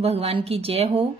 विष्णु भगवान की जय हो।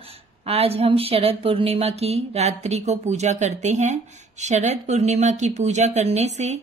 आज हम शरद पूर्णिमा की रात्रि को पूजा करते हैं। शरद पूर्णिमा की पूजा करने से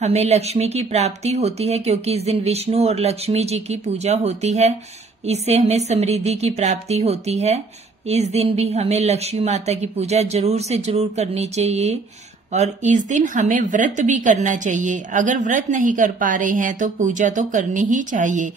हमें लक्ष्मी की प्राप्ति होती है, क्योंकि इस दिन विष्णु और लक्ष्मी जी की पूजा होती है। इससे हमें समृद्धि की प्राप्ति होती है। इस दिन भी हमें लक्ष्मी माता की पूजा जरूर से जरूर करनी चाहिए और इस दिन हमें व्रत भी करना चाहिए। अगर व्रत नहीं कर पा रहे हैं तो पूजा तो करनी ही चाहिए,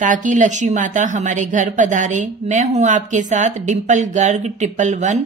ताकि लक्ष्मी माता हमारे घर पधारे। मैं हूं आपके साथ डिम्पल गर्ग 111।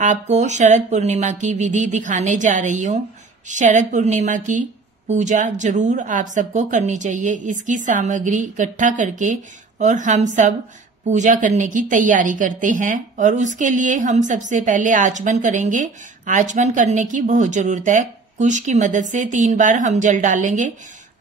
आपको शरद पूर्णिमा की विधि दिखाने जा रही हूं। शरद पूर्णिमा की पूजा जरूर आप सबको करनी चाहिए। इसकी सामग्री इकट्ठा करके और हम सब पूजा करने की तैयारी करते हैं और उसके लिए हम सबसे पहले आचमन करेंगे। आचमन करने की बहुत जरूरत है। कुश की मदद से 3 बार हम जल डालेंगे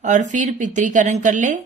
और फिर पितृकरण कर ले।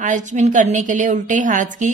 आचमन करने के लिए उल्टे हाथ की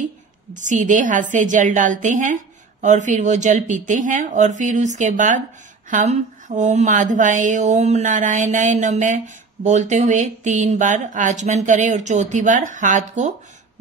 सीधे हाथ से जल डालते हैं और फिर वो जल पीते हैं और फिर उसके बाद हम ओम माधवाय ओम नारायणाय नमः बोलते हुए 3 बार आचमन करें और चौथी बार हाथ को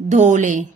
धो लें।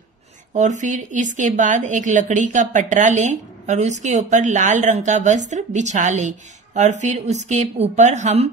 और फिर इसके बाद एक लकड़ी का पटरा लें और उसके ऊपर लाल रंग का वस्त्र बिछा लें और फिर उसके ऊपर हम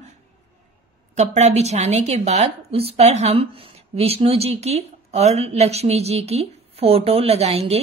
कपड़ा बिछाने के बाद उस पर हम विष्णु जी की और लक्ष्मी जी की फोटो लगाएंगे।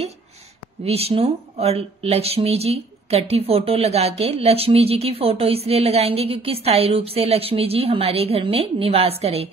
विष्णु और लक्ष्मी जी इकट्ठी फोटो लगा के, लक्ष्मी जी की फोटो इसलिए लगाएंगे क्योंकि स्थायी रूप से लक्ष्मी जी हमारे घर में निवास करे।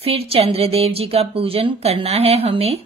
फिर चंद्रदेव जी का पूजन करना है हमें,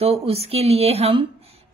तो उसके लिए हम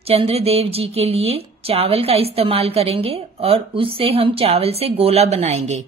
चंद्रदेव जी के लिए चावल का इस्तेमाल करेंगे और उससे हम चावल से गोला बनाएंगे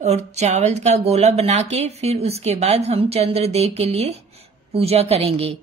और चावल का गोला बना के फिर उसके बाद हम चंद्रदेव के लिए पूजा करेंगे।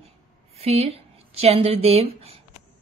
फिर चंद्रदेव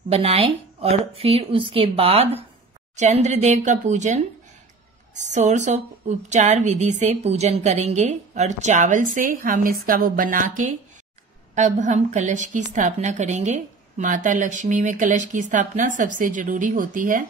बनाएं और फिर उसके बाद चंद्रदेव का पूजन सोर्स ऑफ उपचार विधि से पूजन करेंगे और चावल से हम इसका वो बना के अब हम कलश की स्थापना करेंगे। माता लक्ष्मी में कलश की स्थापना सबसे जरूरी होती है।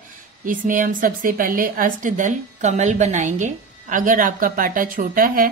इसमें हम सबसे पहले अष्टदल कमल बनाएंगे। अगर आपका पाटा छोटा है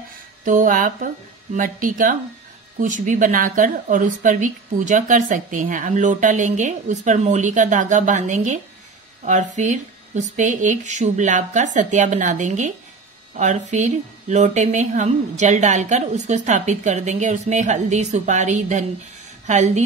तो आप मिट्टी का कुछ भी बनाकर और उस पर भी पूजा कर सकते हैं। हम लोटा लेंगे, उस पर मोली का धागा बांधेंगे और फिर उस पे एक शुभ लाभ का सत्या बना देंगे और फिर लोटे में हम जल डालकर उसको स्थापित कर देंगे और उसमें हल्दी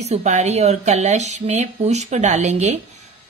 सुपारी और कलश में पुष्प डालेंगे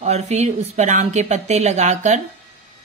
और फिर उस पर आम के पत्ते लगाकर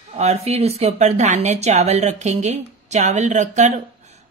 और फिर उसके ऊपर धान्य चावल रखेंगे। चावल रखकर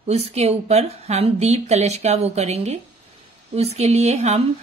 उसके ऊपर हम दीप कलश का वो करेंगे। उसके लिए हम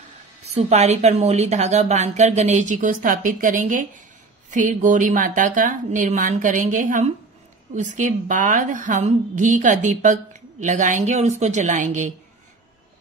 सुपारी पर मोली धागा बांधकर गणेश जी को स्थापित करेंगे। फिर गौरी माता का निर्माण करेंगे हम। उसके बाद हम घी का दीपक लगाएंगे और उसको जलाएंगे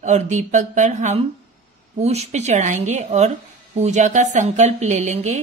और दीपक पर हम पुष्प चढ़ाएंगे और पूजा का संकल्प ले लेंगे।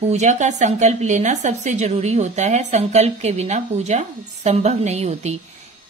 पूजा का संकल्प लेना सबसे जरूरी होता है। संकल्प के बिना पूजा संभव नहीं होती।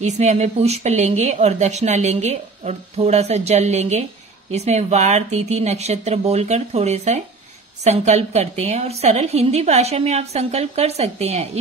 इसमें हमें पुष्प लेंगे और दक्षिणा लेंगे और थोड़ा सा जल लेंगे। इसमें वार तिथि नक्षत्र बोलकर थोड़े सा संकल्प करते हैं और सरल हिंदी भाषा में आप संकल्प कर सकते हैं।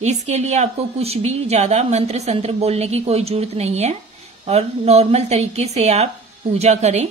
इसके लिए आपको कुछ भी ज्यादा मंत्र संत्र बोलने की कोई जरूरत नहीं है और नॉर्मल तरीके से आप पूजा करें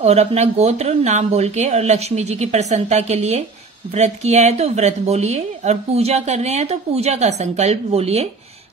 और अपना गोत्र नाम बोल के और लक्ष्मी जी की प्रसन्नता के लिए व्रत किया है तो व्रत बोलिए और पूजा कर रहे हैं तो पूजा का संकल्प बोलिए।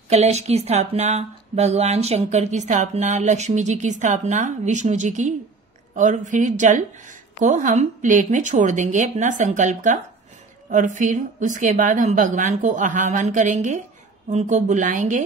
कलश की स्थापना, भगवान शंकर की स्थापना, लक्ष्मी जी की स्थापना, विष्णु जी की और फिर जल को हम प्लेट में छोड़ देंगे अपना संकल्प का और फिर उसके बाद हम भगवान को आह्वान करेंगे, उनको बुलाएंगे,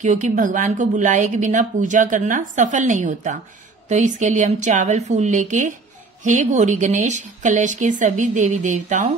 क्योंकि भगवान को बुलाए के बिना पूजा करना सफल नहीं होता। तो इसके लिए हम चावल फूल लेके, हे गौरी गणेश, कलश के सभी देवी देवताओं,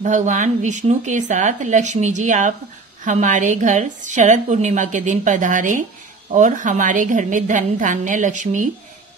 भगवान विष्णु के साथ लक्ष्मी जी आप हमारे घर शरद पूर्णिमा के दिन पधारे और हमारे घर में धन धान्य लक्ष्मी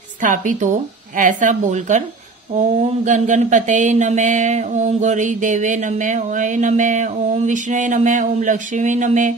स्थापित हो, ऐसा बोलकर ओम गणपतये नमः, ओम गौरी देवे नमः, ओय नमः, ओम विष्णुवे नमः, ओम लक्ष्मी नमः,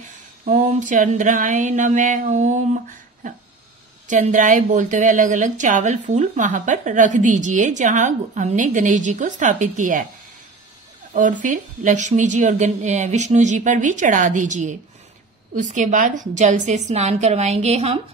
ओम चंद्राय नमः, ओम चंद्राय बोलते हुए अलग अलग चावल फूल वहां पर रख दीजिए जहां हमने गणेश जी को स्थापित किया है और फिर लक्ष्मी जी और विष्णु जी पर भी चढ़ा दीजिए। उसके बाद जल से स्नान करवाएंगे हम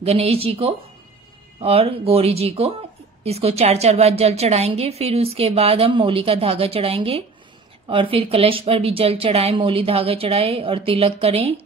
गणेश जी को और गौरी जी को। इसको 4-4 बार जल चढ़ाएंगे। फिर उसके बाद हम मौली का धागा चढ़ाएंगे और फिर कलश पर भी जल चढ़ाएं, मौली धागा चढ़ाए और तिलक करें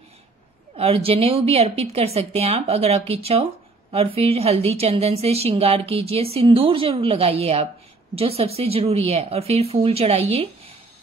और जनेऊ भी अर्पित कर सकते हैं आप अगर आपकी इच्छा हो। और फिर हल्दी चंदन से श्रृंगार कीजिए, सिंदूर जरूर लगाइए आप, जो सबसे जरूरी है। और फिर फूल चढ़ाइए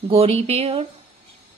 गौरी पे और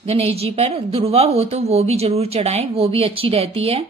गणेश जी पर। दुर्वा हो तो वो भी जरूर चढ़ाएं, वो भी अच्छी रहती है।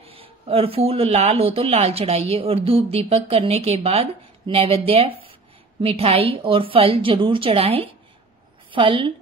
और फूल लाल हो तो लाल चढ़ाइए। और धूप दीपक करने के बाद नैवेद्य मिठाई और फल जरूर चढ़ाएं। फल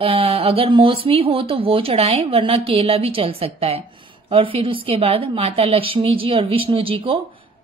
अगर मौसमी हो तो वो चढ़ाएं, वरना केला भी चल सकता है। और फिर उसके बाद माता लक्ष्मी जी और विष्णु जी को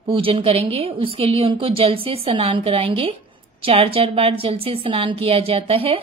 पूजन करेंगे। उसके लिए उनको जल से स्नान कराएंगे। 4-4 बार जल से स्नान किया जाता है।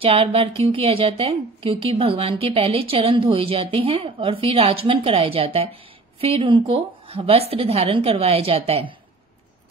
4 बार क्यों किया जाता है? क्योंकि भगवान के पहले चरण धोए जाते हैं और फिर आचमन कराया जाता है, फिर उनको वस्त्र धारण करवाया जाता है।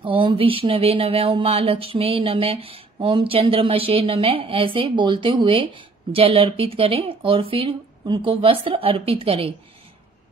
ओम विष्णवे नमः, ओम मां लक्ष्मी नमः, ओम चंद्रमशे नमः, ऐसे बोलते हुए जल अर्पित करें और फिर उनको वस्त्र अर्पित करें।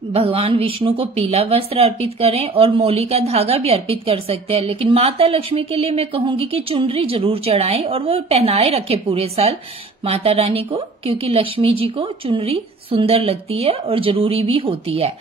भगवान विष्णु को पीला वस्त्र अर्पित करें और मौली का धागा भी अर्पित कर सकते हैं। लेकिन माता लक्ष्मी के लिए मैं कहूंगी कि चुनरी जरूर चढ़ाएं और वो पहनाए रखे पूरे साल माता रानी को, क्योंकि लक्ष्मी जी को चुनरी सुंदर लगती है और जरूरी भी होती है।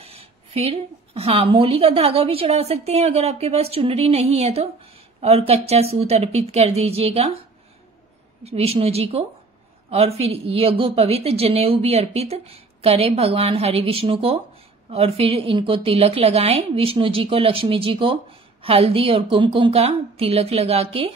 फिर हाँ, मौली का धागा भी चढ़ा सकते हैं अगर आपके पास चुनरी नहीं है तो। और कच्चा सूत अर्पित कर दीजिएगा विष्णु जी को। और फिर यज्ञोपवीत जनेऊ भी अर्पित करें भगवान हरि विष्णु को। और फिर इनको तिलक लगाएं, विष्णु जी को लक्ष्मी जी को हल्दी और कुमकुम का तिलक लगा के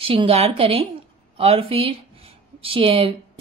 श्रृंगार करें। और फिर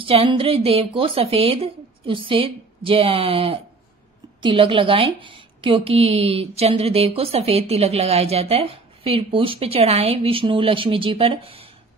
चंद्र देव को सफेद उससे तिलक लगाएं, क्योंकि चंद्रदेव को सफेद तिलक लगाया जाता है। फिर पुष्प चढ़ाएं विष्णु लक्ष्मी जी पर।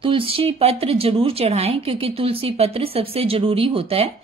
तुलसी पत्र जरूर चढ़ाएं, क्योंकि तुलसी पत्र सबसे जरूरी होता है।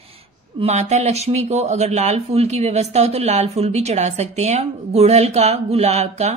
माता लक्ष्मी को अगर लाल फूल की व्यवस्था हो तो लाल फूल भी चढ़ा सकते हैं, गुड़हल का, गुलाब का,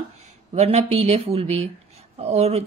वरना पीले फूल भी। और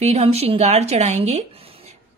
फिर हम श्रृंगार चढ़ाएंगे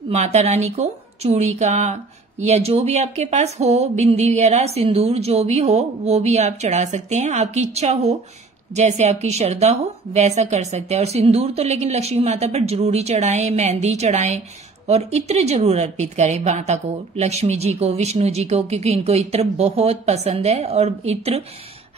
माता रानी को, चूड़ी का या जो भी आपके पास हो, बिंदी वगैरह, सिंदूर जो भी हो वो भी आप चढ़ा सकते हैं। आपकी इच्छा हो, जैसे आपकी श्रद्धा हो वैसा कर सकते हैं। और सिंदूर तो लेकिन लक्ष्मी माता पर जरूरी चढ़ाएं, मेहंदी चढ़ाएं और इत्र जरूर अर्पित करें माता को, लक्ष्मी जी को, विष्णु जी को, क्योंकि इनको इत्र बहुत पसंद है और इत्र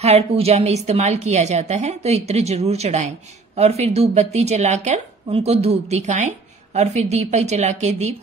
हर पूजा में इस्तेमाल किया जाता है, तो इत्र जरूर चढ़ाएं। और फिर धूप बत्ती जलाकर उनको धूप दिखाएं और फिर दीपक जला के दीप।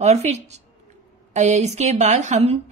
और फिर इसके बाद हम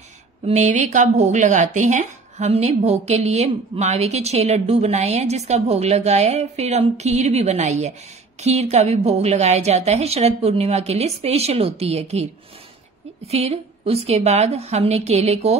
मेवे का भोग लगाते हैं। हमने भोग के लिए मावे के 6 लड्डू बनाए हैं जिसका भोग लगाया है। फिर हम खीर भी बनाई है, खीर का भी भोग लगाया जाता है। शरद पूर्णिमा के लिए स्पेशल होती है खीर। फिर उसके बाद हमने केले को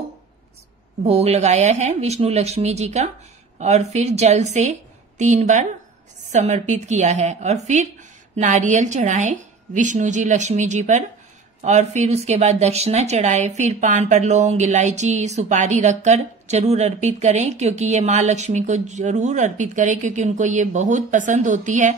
भोग लगाया है विष्णु लक्ष्मी जी का। और फिर जल से 3 बार समर्पित किया है। और फिर नारियल चढ़ाएं विष्णु जी लक्ष्मी जी पर। और फिर उसके बाद दक्षिणा चढ़ाए। फिर पान पर लौंग, इलायची, सुपारी रखकर जरूर अर्पित करें, क्योंकि ये माँ लक्ष्मी को जरूर अर्पित करें, क्योंकि उनको ये बहुत पसंद होती है।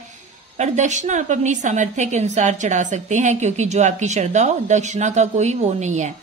और दक्षिणा आप अपनी सामर्थ्य के अनुसार चढ़ा सकते हैं, क्योंकि जो आपकी श्रद्धा हो, दक्षिणा का कोई वो नहीं है,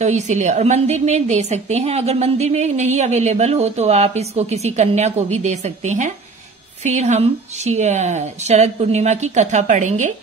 तो इसीलिए। और मंदिर में दे सकते हैं, अगर मंदिर में नहीं अवेलेबल हो तो आप इसको किसी कन्या को भी दे सकते हैं। फिर हम शरद पूर्णिमा की कथा पढ़ेंगे,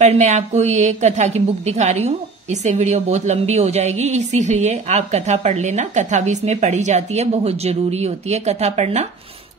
पर मैं आपको ये कथा की बुक दिखा रही हूँ, इससे वीडियो बहुत लंबी हो जाएगी, इसीलिए आप कथा पढ़ लेना। कथा भी इसमें पढ़ी जाती है, बहुत जरूरी होती है कथा पढ़ना।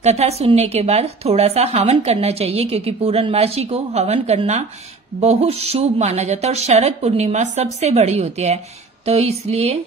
कथा सुनने के बाद थोड़ा सा हवन करना चाहिए, क्योंकि पूर्णमासी को हवन करना बहुत शुभ माना जाता है और शरद पूर्णिमा सबसे बड़ी होती है, तो इसलिए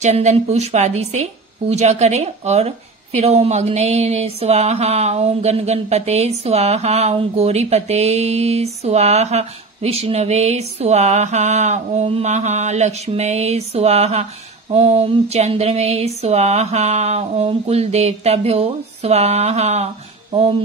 चंदन पुष्प आदि से पूजा करें। और फिर ओम अग्नये स्वाहा, ओम गणपते स्वाहा, ओम गौरीपते स्वाहा, विष्णवे स्वाहा, ओम महालक्ष्मी स्वाहा, ओम चंद्रमे स्वाहा, ओम कुल देवताभ्यो स्वाहा, ओम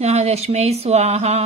महालक्ष्मी स्वाहा,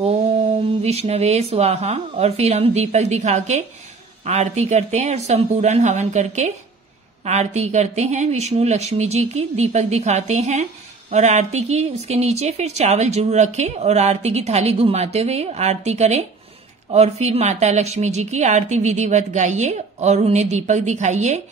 ओम विष्णवे स्वाहा। और फिर हम दीपक दिखा के आरती करते हैं और संपूर्ण हवन करके आरती करते हैं विष्णु लक्ष्मी जी की। दीपक दिखाते हैं और आरती की उसके नीचे फिर चावल जरूर रखें और आरती की थाली घुमाते हुए आरती करें। और फिर माता लक्ष्मी जी की आरती विधिवत गाइए और उन्हें दीपक दिखाइए।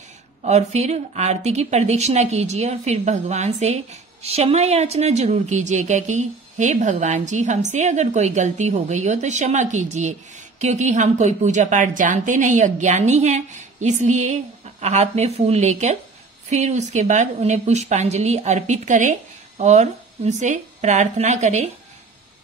और फिर आरती की प्रदक्षिणा कीजिए और फिर भगवान से क्षमा याचना जरूर कीजिएगा कि हे भगवान जी, हमसे अगर कोई गलती हो गई हो तो क्षमा कीजिए, क्योंकि हम कोई पूजा पाठ जानते नहीं, अज्ञानी हैं। इसलिए हाथ में फूल लेकर फिर उसके बाद उन्हें पुष्पांजलि अर्पित करें और उनसे प्रार्थना करें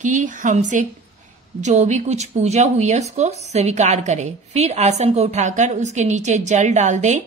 कि हमसे जो भी कुछ पूजा हुई है उसको स्वीकार करे। फिर आसन को उठाकर उसके नीचे जल डाल दे,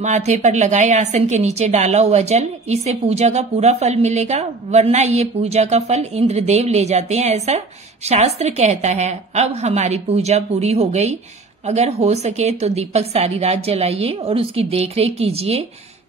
माथे पर लगाए आसन के नीचे डाला हुआ जल, इससे पूजा का पूरा फल मिलेगा। वरना ये पूजा का फल इंद्रदेव ले जाते हैं, ऐसा शास्त्र कहता है। अब हमारी पूजा पूरी हो गई। अगर हो सके तो दीपक सारी रात जलाइए और उसकी देखरेख कीजिए।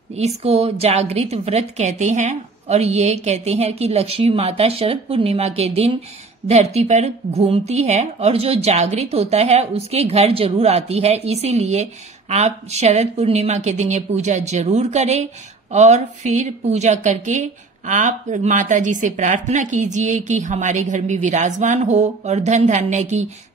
इसको जागृत व्रत कहते हैं और ये कहते हैं कि लक्ष्मी माता शरद पूर्णिमा के दिन धरती पर घूमती है और जो जागृत होता है उसके घर जरूर आती है। इसीलिए आप शरद पूर्णिमा के दिन ये पूजा जरूर करें और फिर पूजा करके आप माता जी से प्रार्थना कीजिए कि हमारे घर में विराजमान हो और धन धान्य की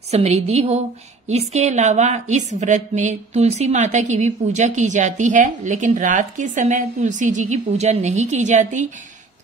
समृद्धि हो। इसके अलावा इस व्रत में तुलसी माता की भी पूजा की जाती है, लेकिन रात के समय तुलसी जी की पूजा नहीं की जाती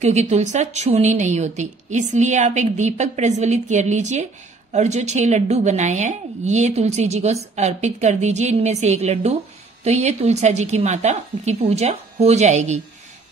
क्योंकि तुलसा छूनी नहीं होती। इसलिए आप एक दीपक प्रज्वलित कर लीजिए और जो 6 लड्डू बनाए हैं ये तुलसी जी को अर्पित कर दीजिए। इनमें से एक लड्डू तो ये तुलसा जी की माता की पूजा हो जाएगी।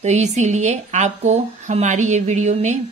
तो इसीलिए आपको हमारी ये वीडियो में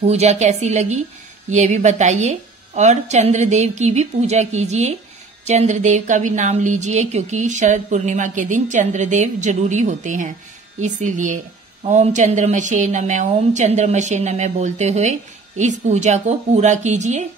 पूजा कैसी लगी ये भी बताइए और चंद्रदेव की भी पूजा कीजिए। चंद्रदेव का भी नाम लीजिए क्योंकि शरद पूर्णिमा के दिन चंद्रदेव जरूरी होते हैं। इसीलिए ओम चंद्रमशे नमः, ओम चंद्रमशे नमः बोलते हुए इस पूजा को पूरा कीजिए।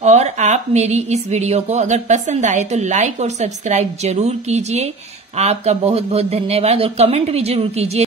और आप मेरी इस वीडियो को अगर पसंद आए तो लाइक और सब्सक्राइब जरूर कीजिए। आपका बहुत बहुत धन्यवाद और कमेंट भी जरूर कीजिए।